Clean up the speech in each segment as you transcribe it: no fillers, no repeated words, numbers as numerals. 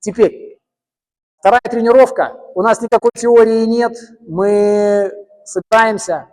Теперь, вторая тренировка. У нас никакой теории нет. Мы собираемся,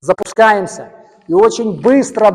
запускаемся и очень быстро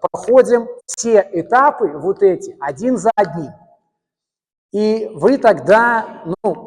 проходим все этапы вот эти, один за одним. И вы тогда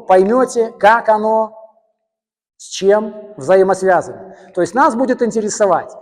поймете, как оно с чем взаимосвязано. То есть нас будет интересовать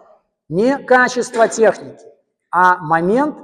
не качество техники, а момент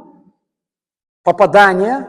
попадания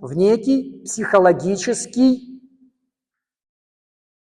в некий психологический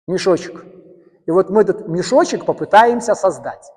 мешочек. И вот мы этот мешочек попытаемся создать.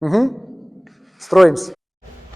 Угу. Строимся.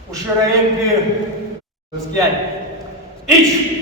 Ушираемки. Распять. Ич!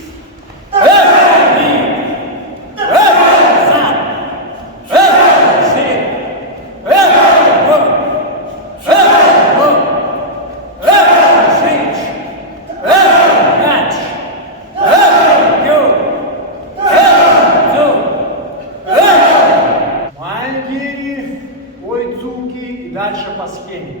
Дальше по схеме.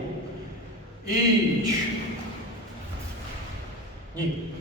Ич. Ни.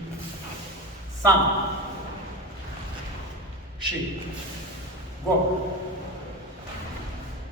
Сам. Ши. Го.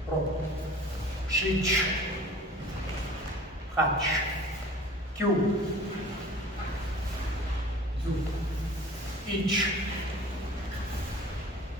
Ро. Шич. Хач. Кю. Зу. Ич.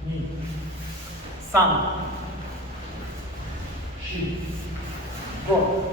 Ни. Сам. Ши. Го.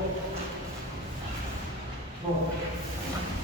Ро.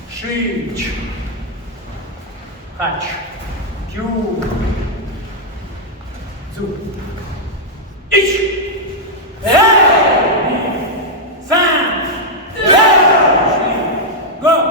Шич. Хач. Кю. Зу. Ич. Сам. Го.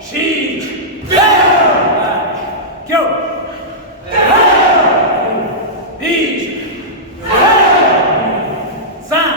Шич. Хач. Кю. Ич. Сам.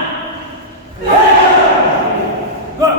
Го.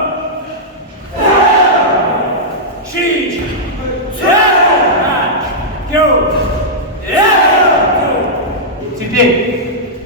Шич. Хач. Кю. Теперь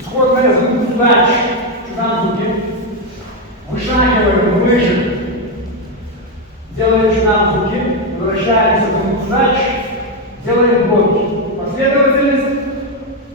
исходная задача чуданзуки. Вышагиваем выше, делаем чуданзуки, возвращаемся к задаче, делаем блоки. Последовательность,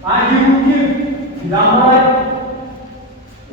аги-руки, видамай,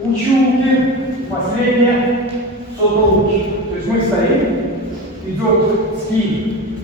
учи-руки, последние сото-руки. То есть мы стоим, идет скид,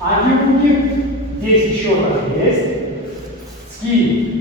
аги-руки, 10 счетов есть. Скид,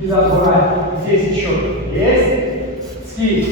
без отбора, 10 счетов есть. Скид,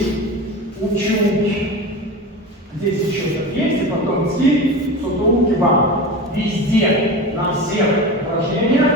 учуки, 10 счетов есть. И потом скид, сотоуки, бам. Везде, на всех упражнениях,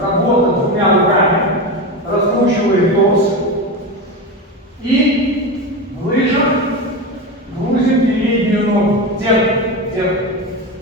работа двумя руками, раскручиваем торс. И в лыжах грузим переднюю ногу. Терпим.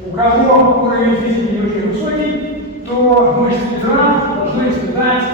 У кого уровень физики не очень высокий, то мышцы бедра должны испытать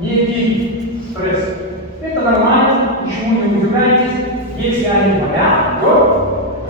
некий стресс. Это нормально, ничего не удивляйтесь. Если они болят, то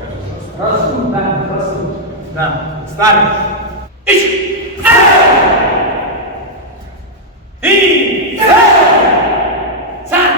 растут, да, растут. Да, ставим. Ич! И! Сам!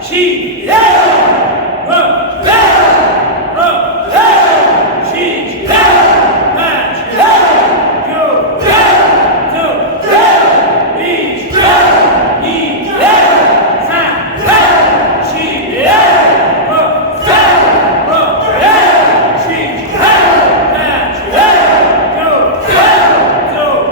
Ши!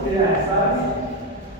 Стреляем.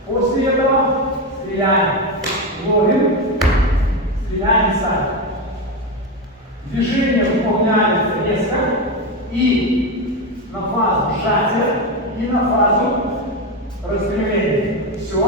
После этого стреляем. Ловим. Стреляем сами. Движение выполняется резко и на фазу сжатия, и на фазу распрямление. Все.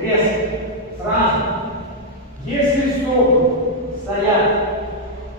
Резко. Сразу. Если стопы стоят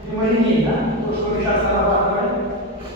прямолинейно, то, что мы сейчас нарабатываем,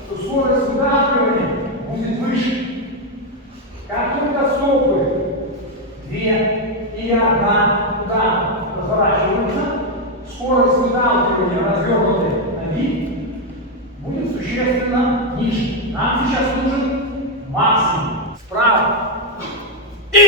то скорость вдавливания будет выше. Как только стопы 2 и 1 туда разворачиваются, скорость вдавливания развернутой ноги будет существенно ниже. Нам сейчас нужен максимум. Справа. И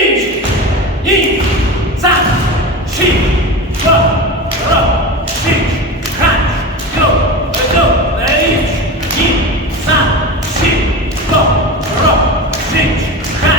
за, ши, ро, ши, ха, ё, ё, и за, ши, ро, ши, ха,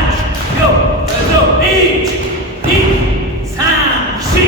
ё, и за, ши,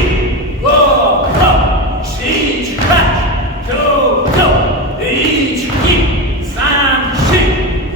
ро, ши, ха, ё, и за, ши,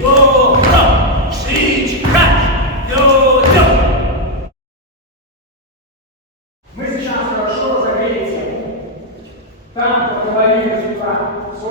ро, ши, ха, ё. Мы сейчас хорошо разогрели тему. Там поговорили сюда все.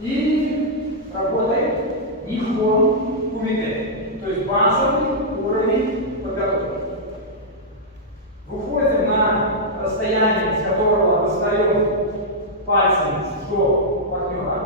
И работаем Нихон Кумите. То есть базовый уровень подготовки. Выходим на расстояние, с которого достаем пальцами до партнера.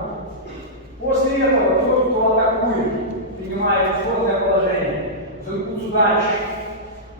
После этого тот, кто атакует, принимает исходное положение. Занкуцу дальше.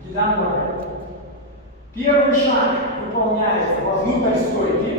Гидан Маркет. Первый шаг выполняется вовнутрь стойки,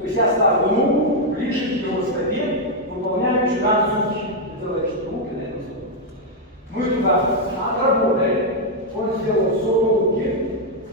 то есть я ставлю ногу ближе к его стопе, выполняю чудак зубки. Делаешь руки на эту сторону. Мы туда отработали, он сделал 100 руки.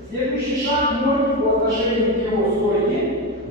Следующий шаг мой по отношению к его стойке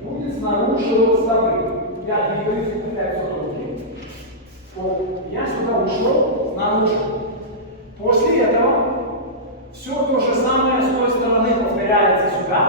будет снаружи его стопы. Я двигаюсь, опять 100 руки. Я сюда ушел снаружи. После этого все то же самое с той стороны повторяется сюда,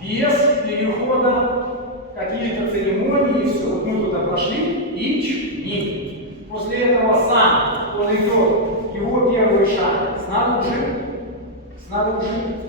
без перехода какие-то церемонии, все. Вот мы туда прошли, ич, ни. После этого сам он идет, его первый шаг снаружи,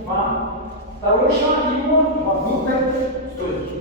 вам. Второй шаг его вовнутрь стойки.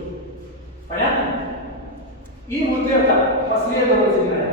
Понятно? И вот это последовательное.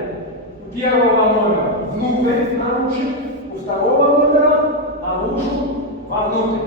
У первого номера внутрь, снаружи, у второго номера наружу, вовнутрь.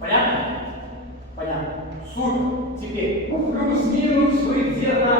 Понятно? Понятно. Супер. Теперь, плюс-минус вы где-то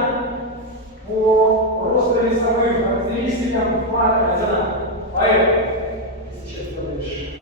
по ростовесовым характеристикам одинаково. Поэтому, ты сейчас делаешь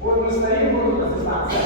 вот мы стоим, вот у нас дистанция.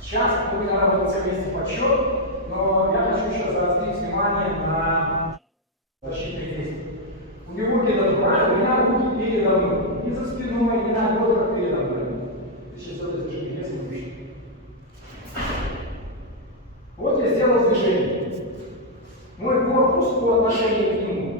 Сейчас мы будем работать все вместе подсчет, но я хочу еще заострить внимание на защитных действиях. У него передо мной, у меня руки передо мной. Не за спиной, не на бедрах передо мной. Ты сейчас делаешь движение, вес выше. Вот я сделал движение. Мой корпус по отношению к нему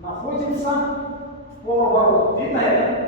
находится в полоборота. Видно это?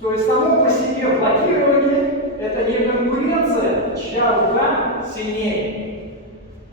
То есть само по себе блокирование – это не конкуренция, чья рука сильнее,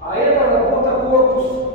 а это работа корпуса.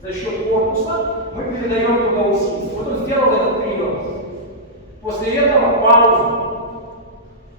За счет корпуса мы передаем туда усилие. Вот он сделал этот прием. После этого пауза.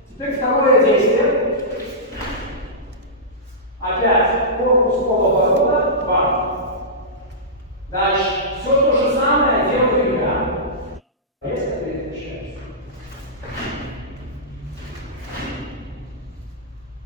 Теперь второе действие. Опять корпус полоборота, бам. Дальше. Все то же самое делаю я. Резко переключаюсь.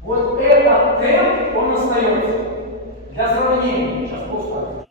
Вот этот темп, он остается. Для сравнения. Сейчас просто.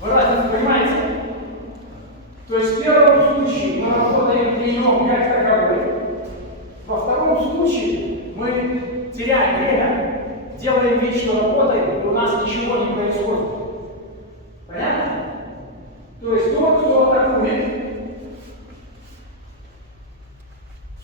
Вы разницу понимаете? То есть в первом случае мы работаем прием как таковой. Во втором случае мы теряем время, делаем вид, что работаем, и у нас ничего не происходит. Понятно? То есть тот, кто атакует,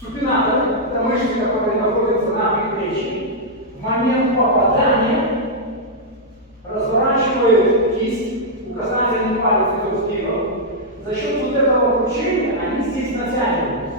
супинатор, это мышцы, которые находятся на предплечье, в момент попадания разворачивает кисть, указательный палец идет вперед. За счет вот этого вручения они здесь натягиваются.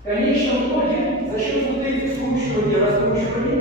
В конечном итоге, за счет вот этих скручиваний и раскручиваний,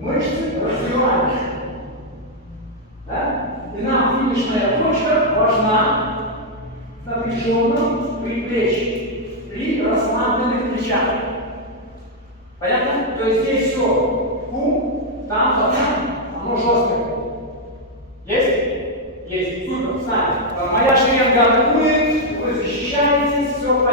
мышцы развиваются. Да? И нам финишная точка важна в напряженном предплечье при расслабленных плечах. Понятно?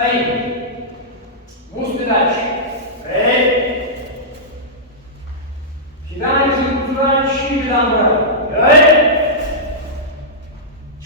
Стоим. Мускулы дальше. Эй. Кидаем же туда, щи там. Эй.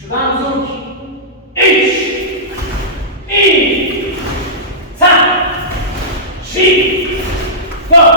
Сюда руки. Ищ. И. Сам. Щи. Стоп.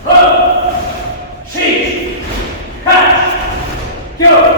Стоп. Щи. Хач. Тёп.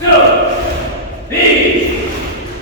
Тёп. Би.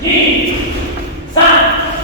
Ни. Сам.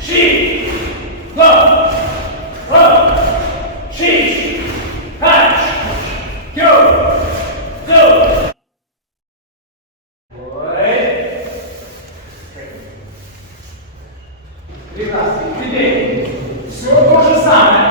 Щи. Стоп. Стоп. Щи. Хач. Тёп. Тёп. Прекрасно. Теперь все то же самое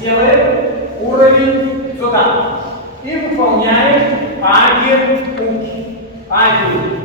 делаем уровень сюда и выполняем аги-уки. Аги-уки.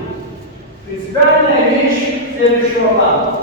Принципиальная вещь следующего плана.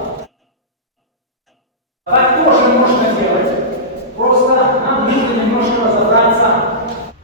Так тоже можно делать. Просто нам нужно немножко разобраться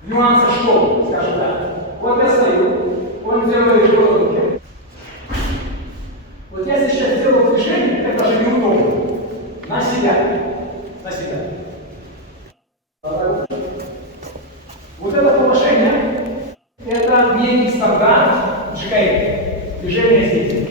в нюансах школы, скажем так. Вот я стою, он делает руки. Вот я сейчас сделал движение, это же неудобно. На себя. На себя. Вот это положение, это некий стандарт GKI. Движение здесь.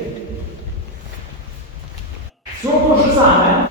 Все то же самое.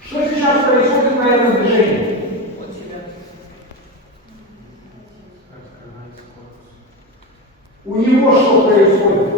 Что сейчас происходит на этом движении? Вот себя. У него что происходит?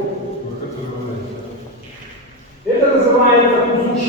Это называется пузуш.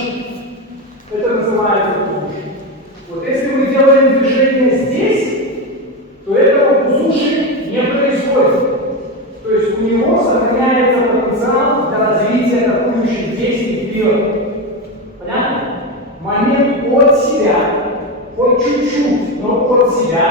Это называется пузуш. Вот если мы делаем движение здесь, то этого пузуши не происходит. То есть у него сохраняется потенциал для развития атакующих действий вперед. Понятно? Момент от себя, хоть чуть-чуть, но от себя,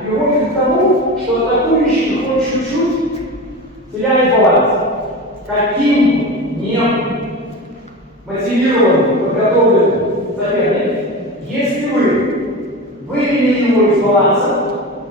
приводит к тому, что атакующий хоть чуть-чуть теряет баланс. Каким не мотивированный, подготовленный соперник, если вы вывели его из баланса,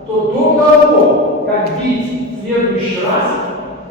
то до того, как бить в следующий раз,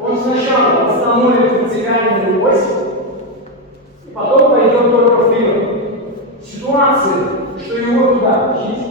он сначала восстановит вертикальную ось, и потом пойдет только вперед. Ситуации, что его туда бить,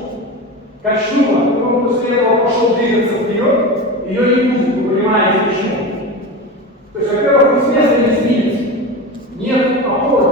качнуло, и он после этого пошел двигаться вперед, ее не будет, вы понимаете почему. То есть, во-первых, он с места не сдвинется. Нет опоры,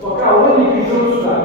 пока он не придет сюда.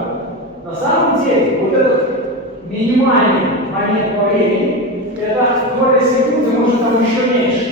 На самом деле, вот этот минимальный момент по времени, это доля секунды, может там еще меньше.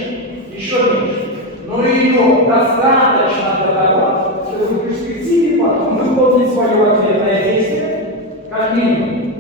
Еще меньше. Но ее достаточно для того, чтобы в перспективе потом выполнить свое ответное действие, как минимум.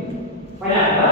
Понятно, да?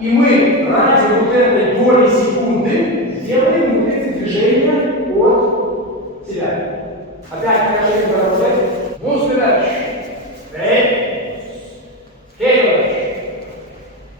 И мы ради вот этой доли секунды делаем вот эти движения от себя. Опять покажи дорогой. Мускулы дальше. Эй. Кейлыш.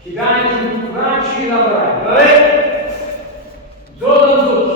Кидаем туда, щи набрать. Эй. Зодан зуч.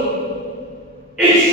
Ищ.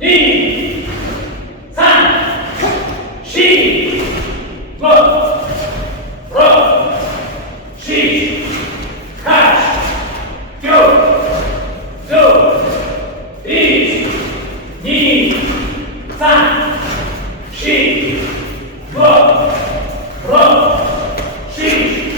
И. Сан. Щи. Лот. Рот. Щи. Хач. Тёп. Зуб. Ищ. Ни. Сан. Щи. Лот. Рот. Щи.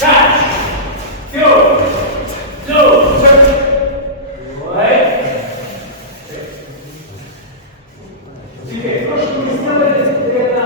Хач. Тёп. Зуб. Теперь, то, что мы сделали, это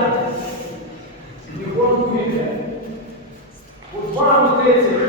бегон кубика. Вот два вот этих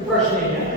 упражнения,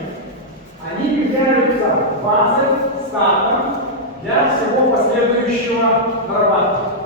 они являются базой, стартом для всего последующего нарабатывания.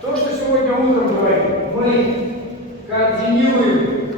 То, что сегодня утром говорим, мы координируем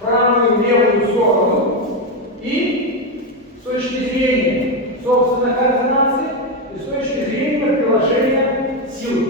правую и левую сторону и с точки зрения, собственно, координации и с точки зрения приложения силы.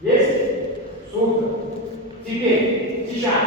Есть? Супер. Теперь, сейчас.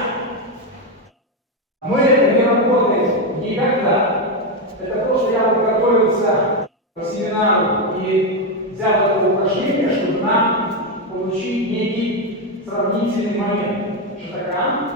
Мы не работаем никогда. Это просто я подготовился к семинару и взял это упражнение, чтобы нам получить некий сравнительный момент. Шатакан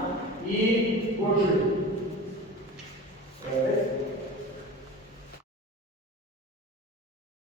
и годжи.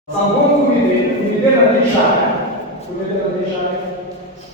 Самбо 3 шага. Примерно 3 шага.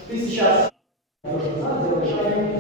Ты сейчас идешь назад, делаешь шаг и руки.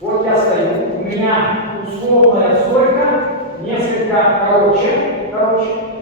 Вот я стою, у меня условная стойка несколько короче,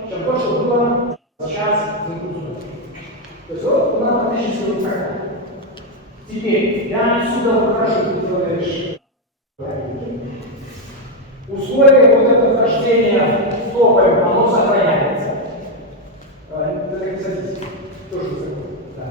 чем то, что было сейчас в инклюзии. То есть вот она практически вот такая. Теперь я отсюда выхожу, ты делаешь условие вот этого вхождения стопой, оно сохраняется. Это как садись. Тоже закон. Да.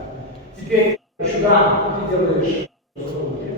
Теперь сюда ты делаешь руки.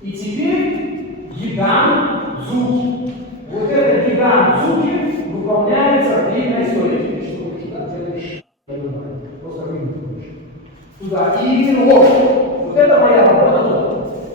И теперь гидан дзуки. Вот этот гидан дзуки выполняется в длинной стойке. Что ты сюда делаешь? Просто выйдешь. Туда. И вверх. Вот это моя работа.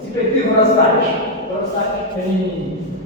Теперь ты вырастаешь.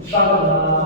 Шагом на сюда.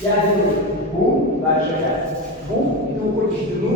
Я делаю бум, дальше опять бум, и ты уходишь в длину.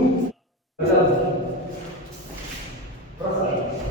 Просаживайся.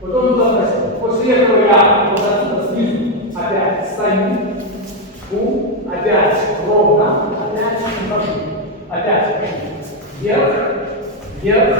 Потом туда бросил. После этого я вот отсюда снизу опять стою. Бум, опять ровно, опять хожу. Опять вверх, вверх,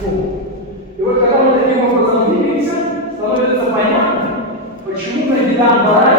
бум. И вот когда мы таким образом двигаемся, становится понятно, почему на гидан барай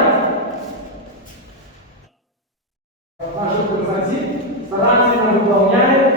наш константин старательно выполняет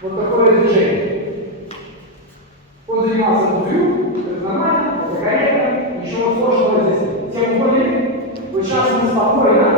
вот такое движение. Он занимался бузью, это нормально, это корректно, ничего сложного здесь. Тем более, вот сейчас мы спокойно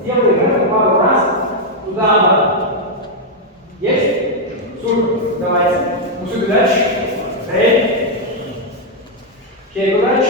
сделаем это пару раз туда-обратно. Есть? Супер. Давайте. Мусу дальше. Эй. Кегудач.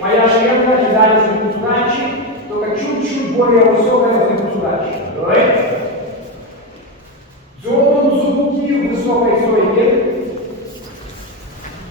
Моя шерка кидали за кутудачи, только чуть-чуть более высокая за кутудачи. Давай. Дзобун зубки в высокой стойке.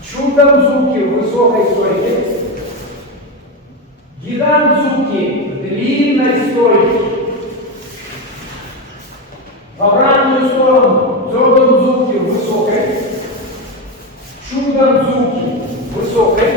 Чудом зубки в высокой стойке. Гидан зубки в длинной стойке. В обратную сторону. Дзобун зубки в высокой. Чудом зубки в высокой.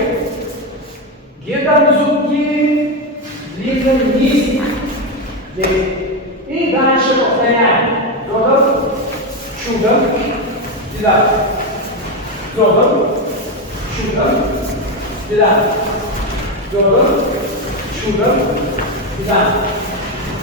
Гидан зубки в длинном низкой. И дальше повторяем. Дзобун. Чудом. Гидан. Дзобун. Чудом. Гидан. Дзобун. Чудом. Гидан.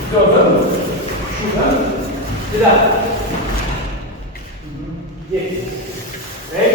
Дзобун. Чудом. Гидан. Есть. Эй.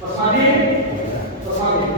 Посмотрели? Посмотрели.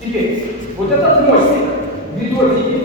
Теперь, вот этот мостик в методике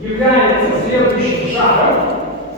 является следующим шагом.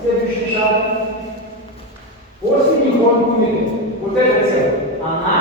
Следующий шаг. После Нихон Кумиты. Вот эта тема. Она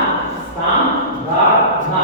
стандартна.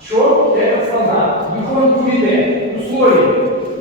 Что это стандарт? Нихон Кумиты. Условие.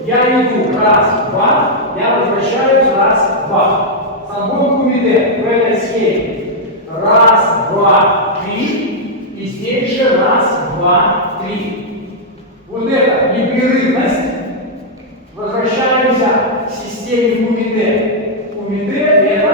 Я иду раз, два, я возвращаюсь раз, два. Самбон Кумиты в этой схеме. Раз, два, три. И здесь же раз, два, три. Вот эта непрерывность. Возвращаемся к системе Кумите. Кумите это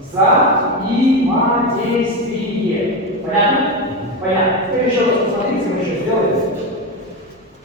взаимодействие. Понятно? Понятно. Теперь еще раз посмотрите, мы еще сделаем.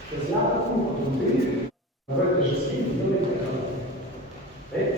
Сейчас я такую внутри. В этой же схеме делаем это.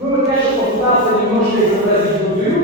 Ну, вот, конечно, попытался немножко изобразить бузую,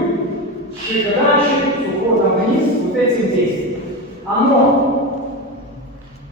шикарачи, с уходом вниз, вот этим действием. Оно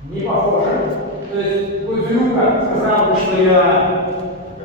не похоже. То есть, бузюка сказал бы, что я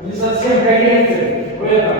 не совсем корректен в этом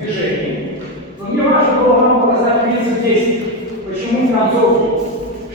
движении. Но мне важно было вам показать принцип действий. Почему в концовке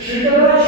шикарач,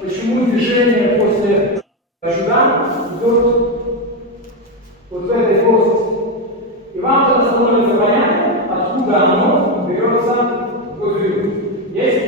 почему движение после сюда идет вот в этой плоскости. И вам тогда становится понятно, откуда оно берется в бузую. Есть?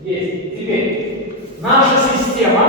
Есть. Теперь, наша система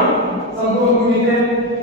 Самбон Кумите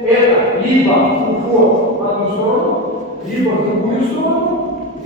это либо уход в одну сторону, либо в другую сторону,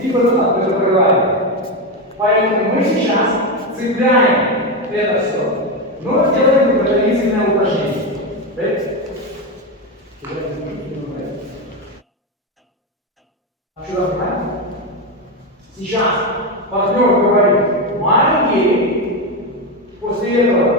либо назад, это прерывание. Поэтому мы сейчас цепляем это все Но делаем подготовительное упражнение. Сейчас партнер говорит маленький, после этого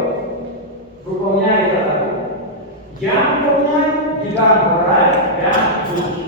выполняет атаку. Я выполняю, гитара брать, я буду.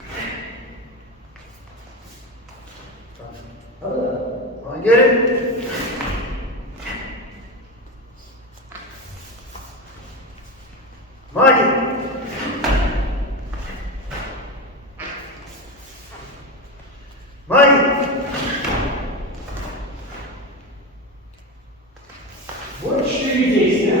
Вот 4 действия.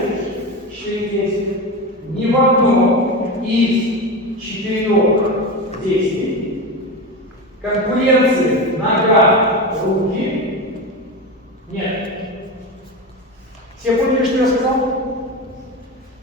4 действия. Ни в одном из 4 действий конкуренции нога, руки нет. Все поняли, что я сказал?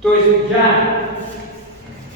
То есть я,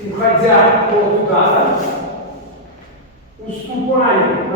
уходя от удара, уступаю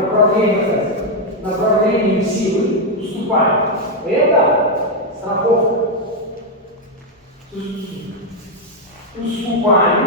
направлению силы, уступаю. Это страховка. Уступаю,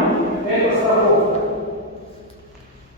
это страховка.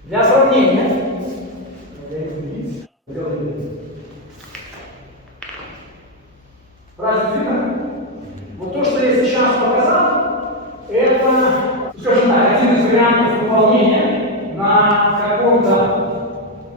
Для сравнения, разве видно? Вот то, что я сейчас показал, это, скажем так, один из вариантов выполнения на каком-то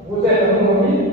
вот этом уровне,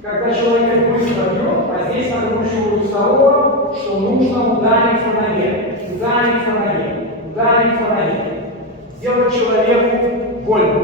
когда человек быстро бьет, а здесь надо учитывать второго, что нужно ударить по ноге, ударить по ноге, ударить по ноге, сделать человеку больно.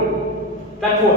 Так вот,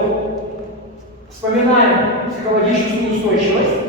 вспоминаем психологическую устойчивость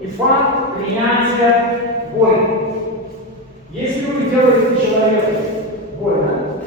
и факт принятия боли. Если вы делаете человеку больно,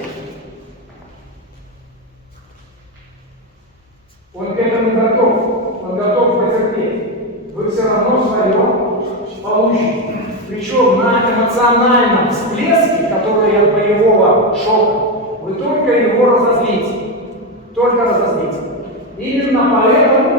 он к этому готов, он готов потерпеть. Вы все равно свое получите. Причем на эмоциональном всплеске, который от боевого шока, вы только его разозлите. Только разозлите. Именно поэтому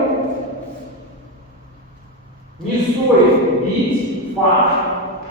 не стоит бить факт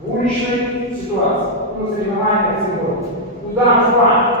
в уличной ситуации. Ну, соревнования символов. Удар факт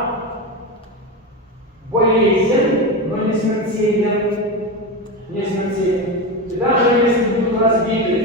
болезнен, но не смертелен. Не смертелен. И даже если будут разбиты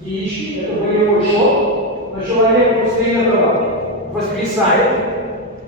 яички, это боевой шок, но человек после этого воскресает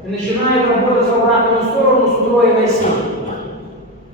и начинает работать в обратную сторону с утроенной силой.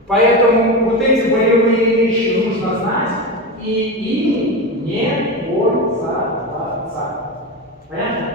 Поэтому вот эти боевые вещи нужно знать и ими не пользоваться. Понятно?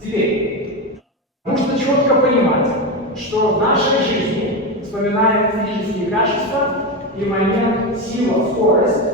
Теперь, нужно четко понимать, что в нашей жизни, вспоминая физические качества и момент сила, скорость,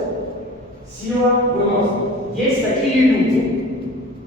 сила, выносливость. Есть такие люди,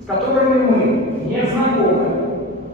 с которыми мы не знакомы,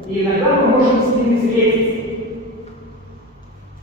и иногда мы можем с ними встретиться.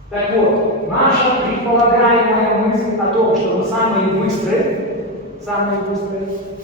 Так вот, наша предполагаемая мысль о том, что мы самые быстрые,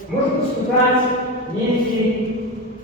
может испытать некий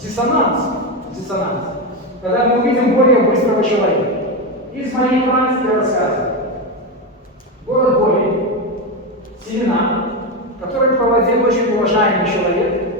диссонанс. Когда мы увидим более быстрого человека. Из моей практики я рассказываю. Город Боли, Семена, который проводил очень уважаемый человек,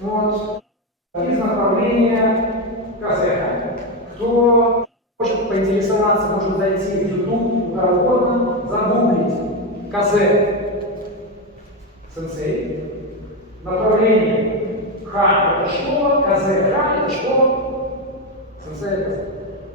вот, из направления Казеха. Кто хочет поинтересоваться, может зайти в YouTube, куда угодно, загуглить Казех сенсей. Направление Ха – это школа, Казех Ха – это школа сенсея Казех.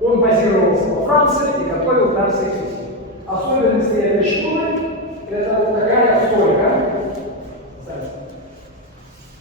Он базировался во Франции и готовил там сессии. Особенности этой школы – это вот такая стойка.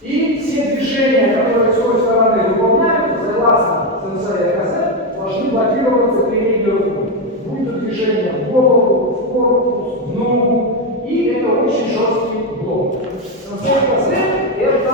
И все движения, которые с той стороны выполняют, согласно сенсея Казех, должны блокироваться передней рукой. Будь то движение в голову, в корпус, в ногу. И это очень жесткий блок. Сенсей Казех – это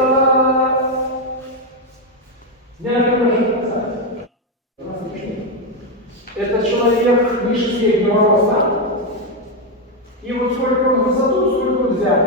это человек ниже среднего роста. И вот сколько он в высоту, сколько он взял.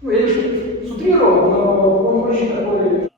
Ну, я не сутрировал, но он очень такой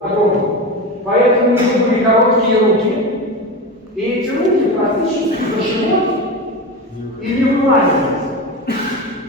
огромный. Поэтому у него были короткие руки. И эти руки практически за живот и не вылазились.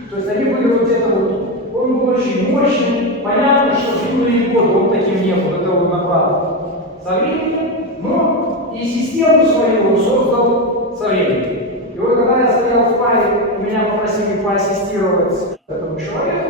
То есть они были вот где-то вот, он был очень мощный, понятно, что с юной года он таким не был, это он набрал со временем, но и систему свою он создал со временем. И вот когда я стоял в паре, меня попросили поассистировать этому человеку,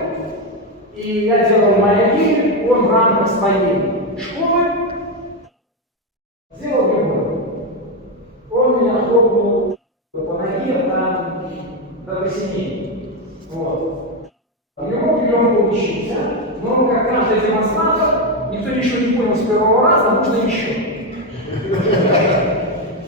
и я делал маяки, он в рамках своей школы сделал мне. Он меня хлопнул по ноге там до посинения. Вот. У него прием получился, но как каждый демонстратор, никто ничего не понял с первого раза, нужно еще.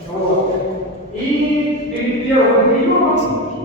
Вот. И перед первым приемом,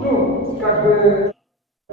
ну, как бы,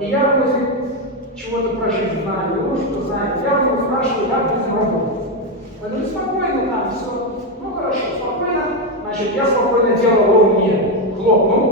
и я после чего-то про жизнь знаю, ну, что знаю, я его спрашиваю, как будем работать. Он говорит, спокойно, там, все, ну, хорошо, спокойно. Значит, я спокойно делал, он мне хлопнул.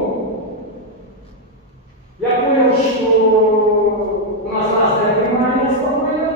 Я понял, что у нас разное понимание спокойно.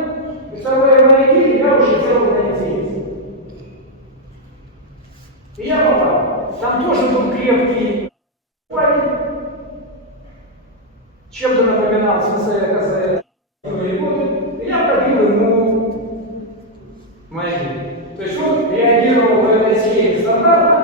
И второе маяки я уже делал на интересе. И я попал. Там тоже был крепкий парень. Чем-то напоминал СССР, и я пробил ему маяки. То есть он реагировал в этой схеме стандартно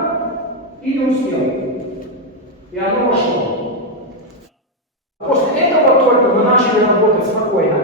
и не успел. И оно вошло. После этого только мы начали работать спокойно.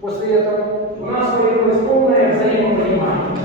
После этого у нас появилось полное взаимопонимание.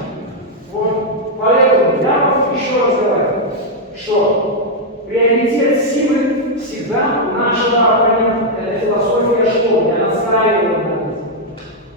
Вот. Поэтому я вам еще раз говорю, что приоритет силы всегда у нашего оппонента. Это философия школы, я настаиваю на этом.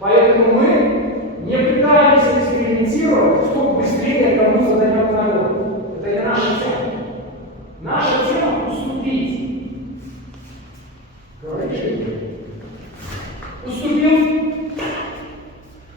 Поэтому мы не пытаемся экспериментировать, кто быстрее кому задает ногу. Это не наша тема. Наша тема – уступить. Говоришь? Уступил,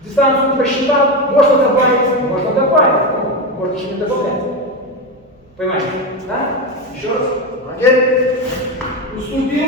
дистанцию посчитал, можно добавить, можно еще не добавлять. Понимаете? Да? Еще раз. Молодец. Уступил,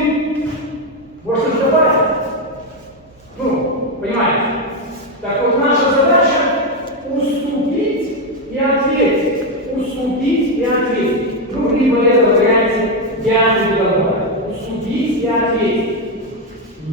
можно добавить. Ну, понимаете? Так вот, наша задача уступить и ответить. Уступить и ответить. Ну, либо это варианте диагноз договора. Уступить и ответить.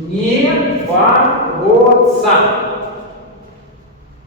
Не бороться.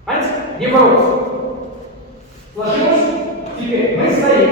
Понимаете? Не бороться. Сложилось? Теперь мы стоим.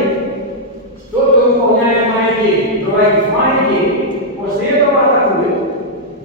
Тот, кто выполняет маяки, говорит маяки, после этого атакует.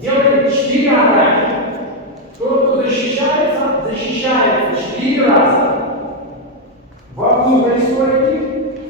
Делает 4 атаки. Тот, кто защищается 4 раза. Вовнутрь стойки,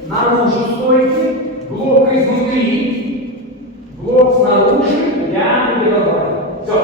наружу стойки, блок изнутри, блок снаружи, я не добавляю. Все.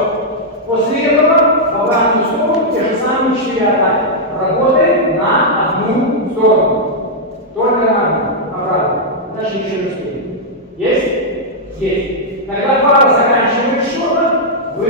После этого в обратную сторону те же самые 4 атаки. Работаем на одну сторону. Только на одну. Обратно. Даже ничего не успеем. Есть? Есть. Когда пара заканчивает что-то, вы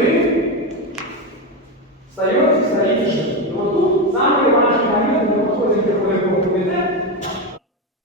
встаете, стоите жить. И вот тут самый важный момент, мы подходим к первому комитету.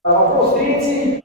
Вопрос третий.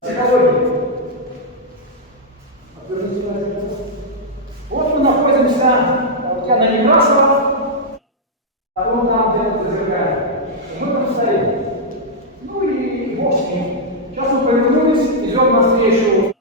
Психология. Вот мы находимся, вот я на Некрасово, потом там где-то зазеркали. Мы там стоим. Ну и бог с ним. Сейчас мы повернулись, идем навстречу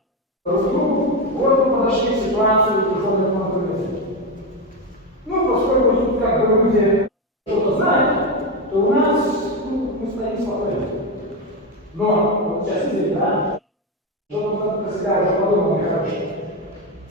друг другу. Вот мы подошли к ситуации тяжелой конкуренции. Ну, поскольку тут как бы люди что-то знают, то у нас мы стоим спокойно. Но, вот сейчас видите, да? Что-то про себя уже подумал нехорошо.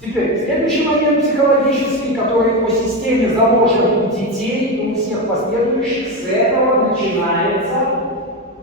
Теперь, следующий момент психологический, который по системе заложен у детей и у всех последующих, с этого начинается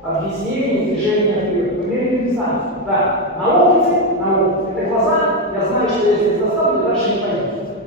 объяснение движения вперед. Умеренную дистанцию. Да, на опыте, это глаза, я знаю, что если их заставлю, дальше не пойду.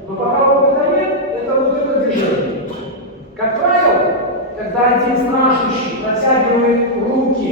Но пока опыта нет, это вот это движение. Как правило, когда один страждущий протягивает руки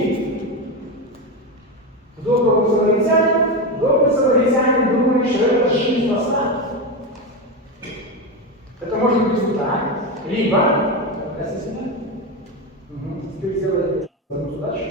к доброму самаритянину, добрый самаритянин думает, что это жизнь спасает. Это может быть вот так, либо, теперь сделай удачу.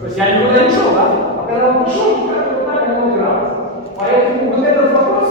То есть я никуда не ушел, да? А когда он ушел, как-то вот так оно игралось. Поэтому вот этот вопрос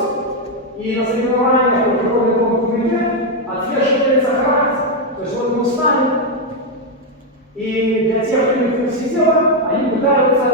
и на соревнованиях по приходу к комитету отвешивается характер. То есть вот мы устали, и для тех, кто не тела, они пытаются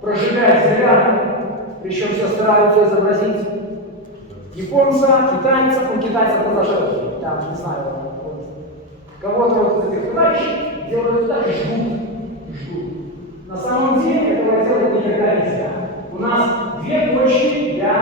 прожигать заряд, причем все стараются изобразить японца, китайца, китайца произошедший, там, не знаю, вот, кого-то вот из этих товарищей делают так и ждут. На самом деле этого делать никогда нельзя. У нас две точки для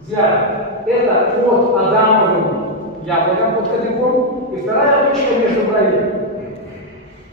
взгляда. Это под Адамовым яблоком, под кадыком, и вторая точка между бровей.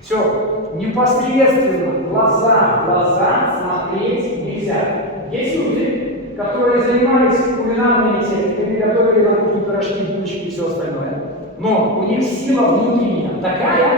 Все. Непосредственно в глаза смотреть нельзя. Есть люди, которые занимались кулинарными техниками, готовили на кухне пирожки, булочки и все остальное. Но у них сила внутренняя такая,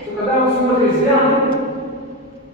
что когда он смотрит взглядом,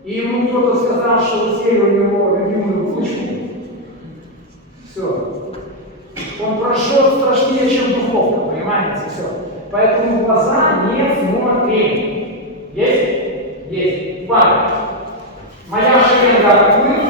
и ему кто-то сказал, что съели у него любимую булочку, все. Он прошел страшнее, чем духовка, понимаете? Все. Поэтому в глаза не смотреть. Есть? Есть. Пара. Моя шеренга атакует,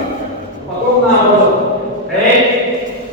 потом наоборот. Эй!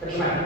Прижимаем.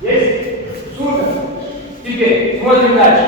Есть? Супер! Теперь смотрим дальше.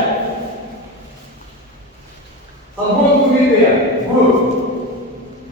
Созвон кумите в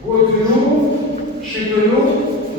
гудзю, шипелю,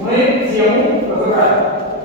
мы тему разыграем.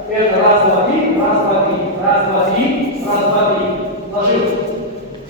Это раз, два, три, раз, два, три, раз, два, три, раз, два, три. Ложился.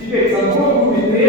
Теперь созвон кумите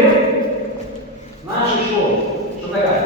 нашей школы. Что такое?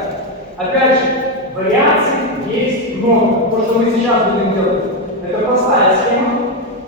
Опять же, вариаций есть много. То, что мы сейчас будем делать, это простая схема.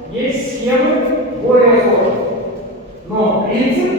Есть схемы более сложные. Но принцип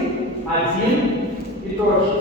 один и тот же.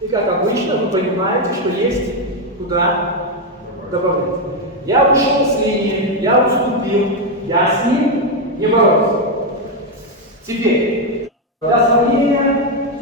И как обычно, вы понимаете, что есть куда добавлять. Я ушел с линии, я уступил, я с ним не боролся. Теперь, для сравнения,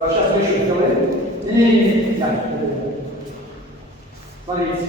сейчас мы еще сделаем линии. Смотрите.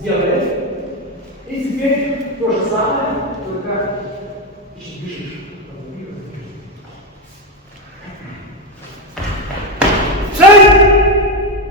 Сделали. И теперь то же самое, только бежишь.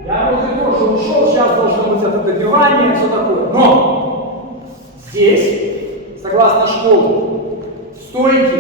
Я вот и тоже ушел, сейчас должно быть это добивание, все такое. Но здесь, согласно школе, стойки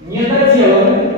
недоделаны,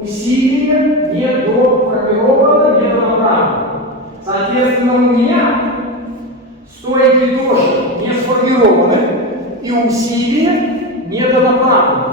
усилие недоформировано, недонаправлено. Соответственно, у меня стойки тоже не сформированы и усилие недонаправлено.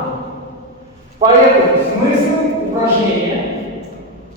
Поэтому смысл упражнения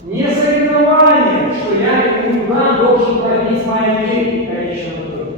не соревнование, что я никуда должен пробить мои двери количеством труда,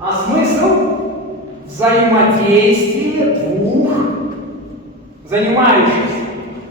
а смысл взаимодействия двух занимающихся.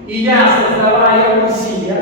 И я, создавая усилия,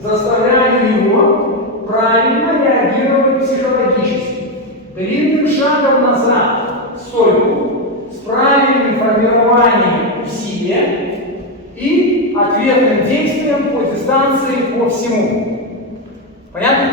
заставляю его правильно реагировать психологически. Длинным шагом назад в стойку с правильным формированием усилия и ответным действием по дистанции по всему. Понятно?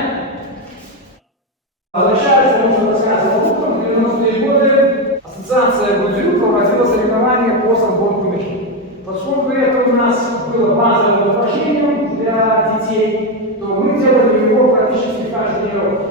Возвращаясь к тому, что рассказывал утром, в 90-е годы ассоциация Гудзю проводила соревнования по самбон кумихи. Поскольку это у нас было базовым упражнением для детей, то мы делали его практически каждый тренировке.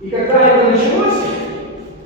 И когда это началось,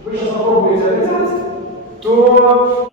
вы сейчас попробуете описать, то,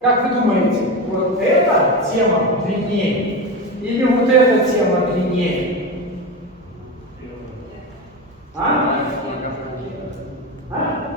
как вы думаете, вот эта тема длиннее или вот эта тема длиннее? А? А?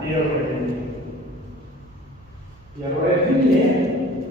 Первая длиннее.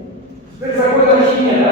Теперь закон химия, да?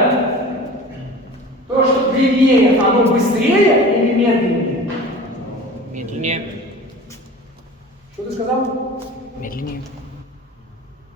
То, что длиннее, оно быстрее или медленнее? Медленнее. Что ты сказал? Медленнее.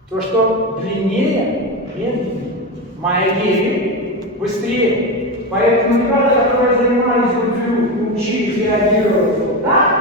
То, что длиннее, медленнее. Моя гели быстрее. Поэтому ребята, которые занимались грудью, учились реагировать так,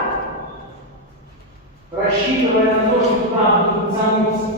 рассчитывая на то, что туда будут тянуться,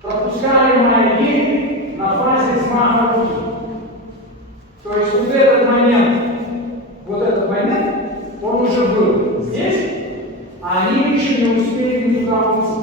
пропускали моя гели на фазе взмаха руки. То есть вот этот момент, он уже был здесь, а они еще не успели никуда уйти.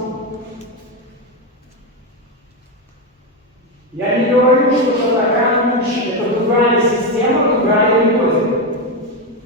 Я не говорю, что Шатакан лучше. Это другая система, другая методика.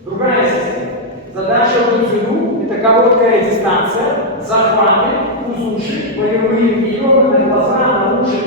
Другая система. Задача Гудзюду – это короткая дистанция, захваты, узуши, болевые приемы на глаза, на уши,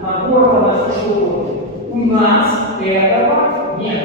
на горло, на все что угодно. У нас этого нет.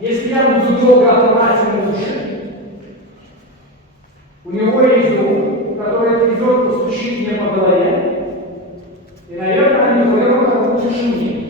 Если я буду долго отрывать ему уши, у него есть друг, который придет, постучит мне по голове, и, наверное, не выбрал лучше шуметь.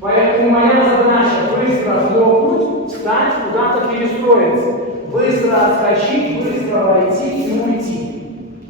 Поэтому моя задача быстро хлопнуть, встать, куда-то перестроиться. Быстро отскочить, быстро войти и уйти.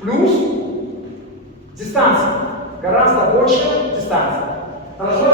Плюс дистанция. Гораздо больше дистанция. Хорошо?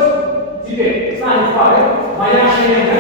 Теперь встанем в паре. Моя шеренга.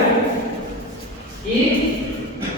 И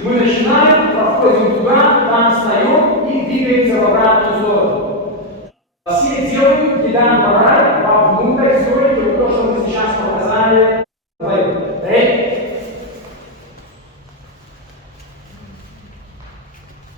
мы начинаем, проходим туда, там встаем и двигаемся в обратную сторону. Все делают кидан барай вовнутрь стойки, вот то, что мы сейчас показали.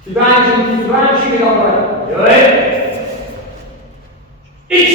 Кидаем, кидаем, барай. Ич!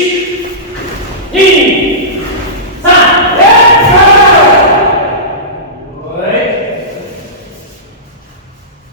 И! Са!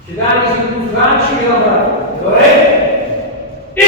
Кидаем, кидаем, барай. И!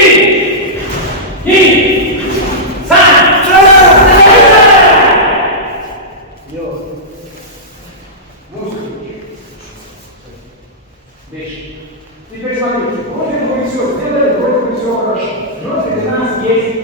Теперь смотрите, вроде бы все сделали, вроде бы все хорошо. Но среди нас есть,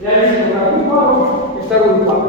я вижу одну пару и вторую пару.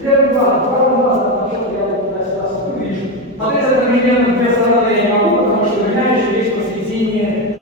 Левый глаз, правый глаз, потому что я вот туда-сюда вижу. Смотреть одновременно две стороны я не могу, потому что у меня еще есть посередине.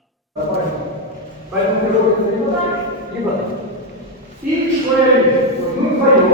Поэтому приходится либо так, либо так. И что я вижу? Вот мы вдвоем.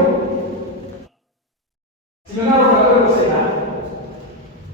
Семинар готовил всегда.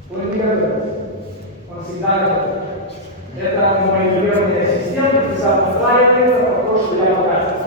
Он не готовится. Он всегда готов. Это мой верный ассистент, который сам устраивается по то, что я показываю.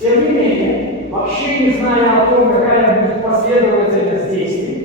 Тем не менее, вообще не зная о том, какая будет последовательность действий,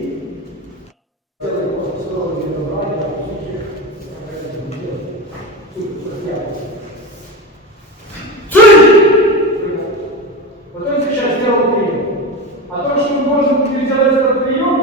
вот он сейчас сделал прием. О том, что он должен переделать этот прием,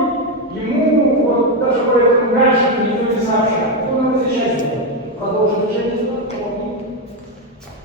ему вот даже по этому гаджету никто не сообщал. Он это сейчас сделал. Продолжим движение.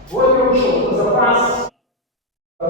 Вот я ушел. Это запас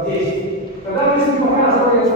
действий. Когда мы с ним показывали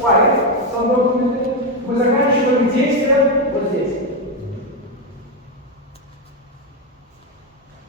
файл, мы заканчиваем действие вот здесь.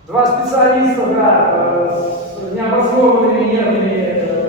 Два специалиста, с необоснованными нервными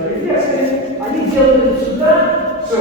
рефлексами, они делают сюда все.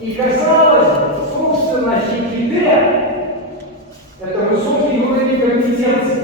И казалось, собственно, хикиде — это высокий уровень компетенции.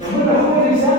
Но мы находимся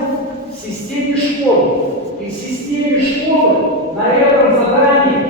в системе школы. И в системе школы на этом задании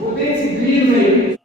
вот эти длинные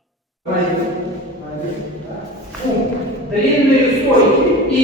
стойки и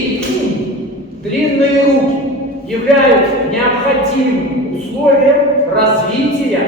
длинные руки являются необходимым условием развития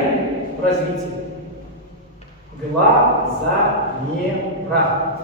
глазомера.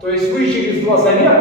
То есть вы через глазомер,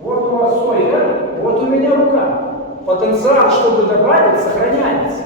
вот у вас стойка, вот у меня рука. Потенциал, чтобы добавить, сохраняется.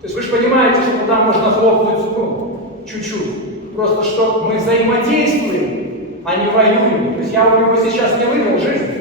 То есть вы же понимаете, что туда можно хлопнуть чуть-чуть. Просто что мы взаимодействуем, а не воюем. То есть я у него сейчас не выиграл жизнь.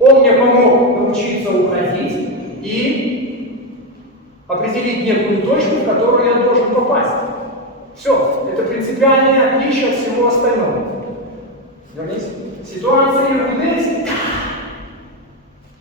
Он мне помог научиться уходить и определить некую точку, в которую я должен попасть. Все, это принципиальное отличие от всего остального. Вернись. Ситуации вот эти,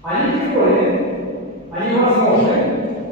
они прикольные, они возможны,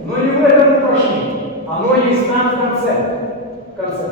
но не в этом упражнении. Оно есть там в конце.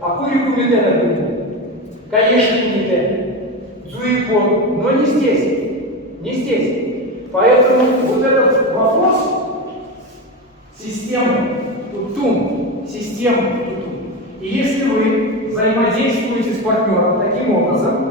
А кури кумите это? Конечно, кумите. Дзуикон, но не здесь. Не здесь. Поэтому вот этот вопрос системы тутум, система тутум. И если вы взаимодействуете с партнером таким образом,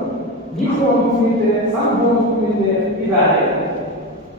Нихон кумите, Санбон кумите и далее,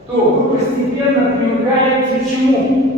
то вы постепенно привыкаете к чему?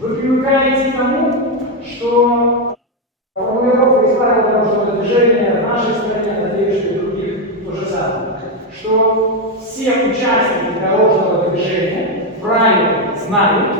Вы привыкаете к тому, что формулировка из правил дорожного движения в нашей стране, надеюсь, что и других то же самое, что все участники дорожного движения правильно знают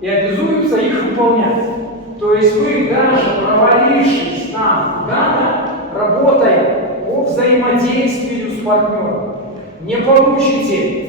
и обязуются их выполнять. То есть вы, даже провалившись там куда-то, работая по взаимодействию с партнером, не получите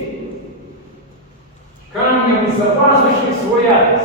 камнем из-за пазухи в свой адрес.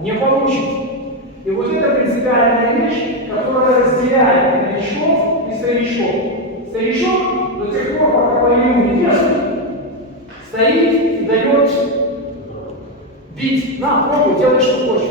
Не получите. И вот это принципиальная вещь, которая разделяет новичков и старичков. Старичок до тех пор, пока по нему не держит, стоит и дает бить. На, пробуй, делай, что хочешь.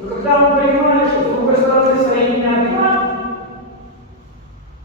Но когда он понимает, что с другой стороны стоит не одна,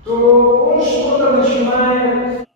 то он что-то начинает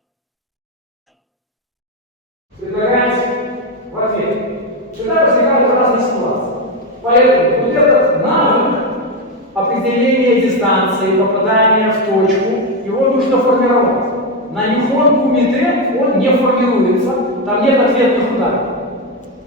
предлагать в ответ. Всегда возникают разные ситуации. Поэтому вот этот навык определения дистанции, попадания в точку, его нужно формировать. На Нихон кумите он не формируется, там нет ответных ударов.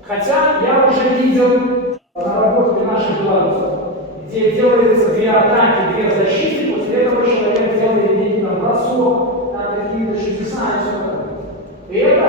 Хотя я уже видел наработки наших белорусов, где делается 2 атаки, 2 защиты, после этого человек делает некий бросок, там какие-то чудеса и все такое. И это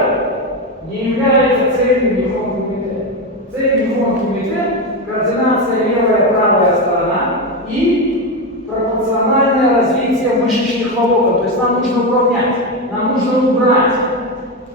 не является целью Нихон кумите. Цель Нихон кумите — координация левая, правая сторона и пропорциональное развитие мышечных волокон. То есть нам нужно уравнять, нам нужно убрать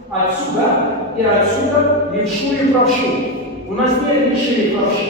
отсюда и отсюда левшу и правшу. У нас нет левши и правши.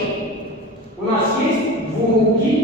У нас есть двулуки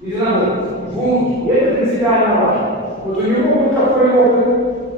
единоборцы. Двулуки. И это принципиально важно. Вот у него будет такой опыт,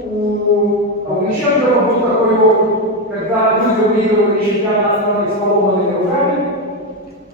у Мещенкова будет такой опыт, когда люди выигрывали чемпионат страны с поломанными руками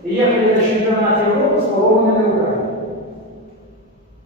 и ехали на чемпионат Европы с поломанными руками.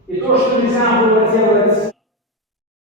И то, что нельзя было делать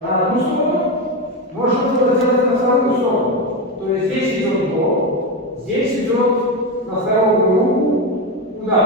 на одну сторону, можно было делать на вторую сторону. То есть здесь идет блок, здесь идет на здоровую руку удар.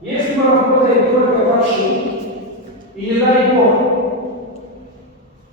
Если мы работаем только правши, и не дай Бог,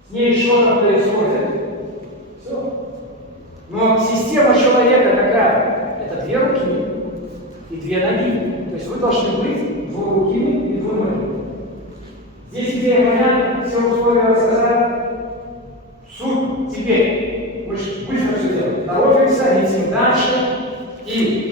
с ней что-то происходит, все. Но система человека какая? Это 2 руки и 2 ноги. То есть вы должны быть двурукими и двуногими. Здесь где понятно, все условия рассказать. Суть теперь. Мы же быстро все делаем. Торопимся, летим дальше. И